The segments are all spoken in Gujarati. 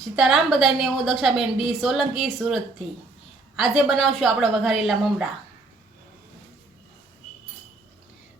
સીતારામ બધાને, હું દક્ષાબેન ડી સોલંકી સુરતથી. આજે બનાવશું આપણે વઘારેલા મમરા.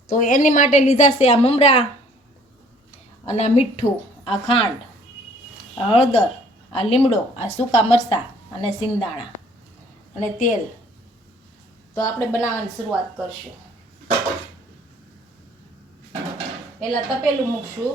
તો એની માટે લીધા છે આ મમરા, અને આ મીઠું, આ ખાંડ, આ હળદર, આ લીમડો, આ સૂકા મરચાં અને સિંગદાણા અને તેલ. તો આપણે બનાવવાની શરૂઆત કરશું. પહેલાં તપેલું મૂકશું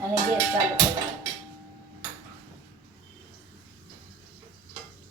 અને ગેસ ચાલુ કરીશું.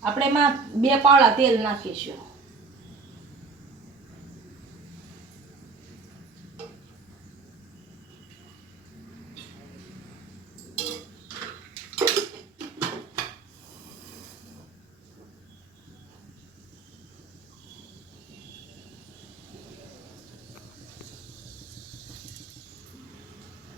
આપણે એમાં 2 પાવડા તેલ નાખીશું.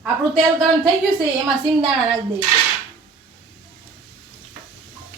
આપણું તેલ ગરમ થઈ ગયું છે, એમાં સિંગદાણા નાખી દઈશું.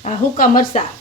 આ સૂકા મરચાં,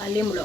આ લીમડો,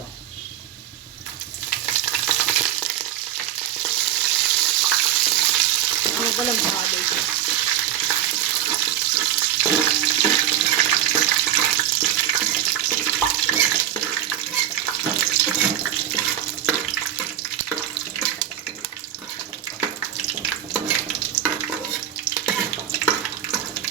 ગરમ થવા દઈશું.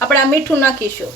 આપણે આ મીઠું નાખીશું,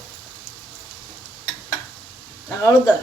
હળદર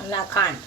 અને આ ખાંડ.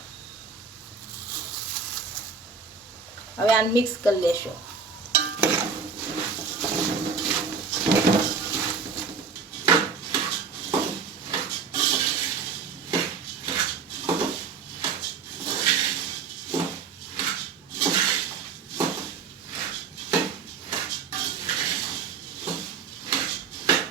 હવે આને મિક્સ કરી લેશું.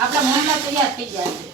આપણા મમરા તૈયાર થઈ ગયા છે.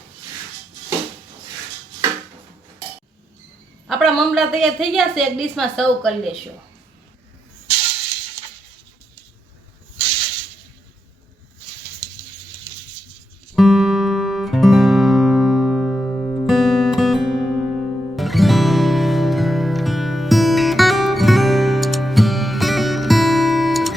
આપણા મમરા તૈયાર થઈ ગયા છે. એક ડીશમાં સર્વ કરી લેશું.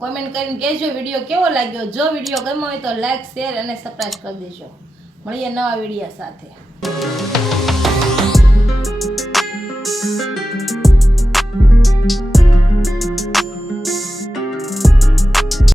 કોમેન્ટ કરીને કહેજો વિડીયો કેવો લાગ્યો. જો વિડીયો ગમ્યો હોય તો લાઈક, શેર અને સબસ્ક્રાઇબ કરી દેજો. મળીએ નવા વિડીયો સાથે.